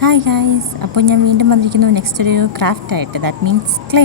Hi guys, അപ്പോൾ ഞാൻ വീണ്ടും വന്നിരിക്കുന്നു നെക്സ്റ്റ് ഒരു ക്രാഫ്റ്റായിട്ട്. That means clay.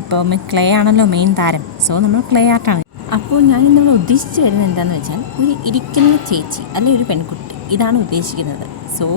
ഇപ്പോൾ ക്ലേ ആണല്ലോ മെയിൻ താരം. സോ നമ്മൾ ക്ലേ ആർട്ടാണ്. അപ്പോൾ ഞാൻ നമ്മൾ ഉദ്ദേശിച്ച് വരുന്നത് എന്താണെന്ന് വെച്ചാൽ ഒരു ഇരിക്കുന്ന ചേച്ചി അല്ലെങ്കിൽ ഒരു പെൺകുട്ടി, ഇതാണ് ഉദ്ദേശിക്കുന്നത്. സോ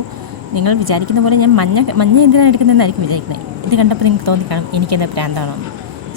നിങ്ങൾ വിചാരിക്കുന്ന പോലെ ഞാൻ മഞ്ഞ എന്തിനാണ് എടുക്കുന്നതെന്നായിരിക്കും വിചാരിക്കുന്നത്. ഇത് കണ്ടപ്പോൾ നിങ്ങൾക്ക് തോന്നിക്കാണും എനിക്കെന്താ പ്രാന്താണോ.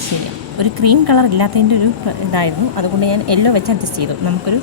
ശരി, ഒരു ക്രീം കളർ ഇല്ലാത്തതിൻ്റെ ഒരു ഇതായിരുന്നു. അതുകൊണ്ട് ഞാൻ യെല്ലോ വെച്ച് അഡ്ജസ്റ്റ് ചെയ്തു.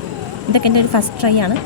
ഇതൊക്കെ എൻ്റെ ഒരു ഫസ്റ്റ് ട്രൈ ആണ്.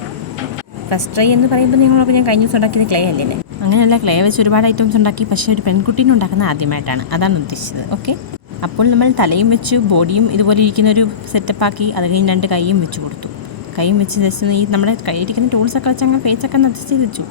ഫസ്റ്റ് ട്രൈ എന്ന് പറയുമ്പോൾ ഞാൻ കഴിഞ്ഞ ദിവസം ഉണ്ടാക്കിയത് ക്ലേ അല്ലേ. അങ്ങനെയല്ല, ക്ലേ വെച്ച് ഒരുപാട് ഐറ്റംസ് ഉണ്ടാക്കി, പക്ഷേ ഒരു പെൺകുട്ടീനെ ഉണ്ടാക്കുന്ന ആദ്യമായിട്ടാണ്. അതാണ് ഉദ്ദേശിച്ചത്. ഓക്കെ, അപ്പോൾ നമ്മൾ തലയും വെച്ച് ബോഡിയും ഇതുപോലെ ഇരിക്കുന്ന ഒരു സെറ്റപ്പാക്കി, അത് കഴിഞ്ഞ് 2 കൈയും വെച്ച് കൊടുത്തു. കൈയും വെച്ച് ജസ്റ്റ് ഈ നമ്മുടെ കയ്യിരിക്കുന്ന ടൂൾസൊക്കെ വെച്ച് അങ്ങനെ ഫേസൊക്കെ അഡ്ജസ്റ്റ് ചെയ്ത് വെച്ചു.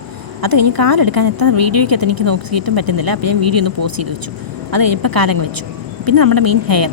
അത് കഴിഞ്ഞ് കാലെടുക്കാൻ എത്ര വീഡിയോയ്ക്കകത്ത് എനിക്ക് നോക്കിയിട്ടും പറ്റുന്നില്ല. അപ്പോൾ ഞാൻ വീഡിയോ ഒന്ന് പോസ് ചെയ്ത് വെച്ചു. അത് കഴിഞ്ഞപ്പോൾ കാലങ്ങ് വെച്ചു. പിന്നെ നമ്മുടെ മെയിൻ ഹെയർ.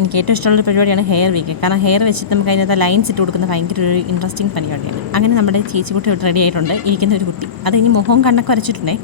എനിക്ക് ഏറ്റവും ഇഷ്ടമുള്ള പരിപാടിയാണ് ഹെയർ വീക്ക്. കാരണം ഹെയർ വെച്ചിട്ട് നമുക്ക് അതിനകത്ത് ലൈൻസ് ഇട്ട് കൊടുക്കുന്ന ഭയങ്കര ഒരു ഇൻട്രസ്റ്റിംഗ് പരിപാടിയാണ്. അങ്ങനെ നമ്മുടെ ചേച്ചിക്കുട്ടി റെഡി ആയിട്ടുണ്ട്, ഇരിക്കുന്ന ഒരു കുട്ടി. അത് ഇനി മുഖവും കണ്ണൊക്കെ വരച്ചിട്ടുണ്ടേ.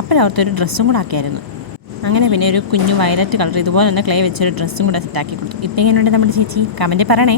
അപ്പോഴവർക്കൊരു ഡ്രസ്സും കൂടെ ആക്കിയായിരുന്നു. അങ്ങനെ പിന്നെ ഒരു കുഞ്ഞു വയലറ്റ് കളർ ഇതുപോലെ തന്നെ ക്ലേ വെച്ചൊരു ഡ്രസ്സും കൂടെ സെറ്റാക്കി കൊടുത്തു. ഇപ്പം എങ്ങനെയുണ്ട് നമ്മുടെ ചേച്ചി? കമൻറ്റ് പറയണേ.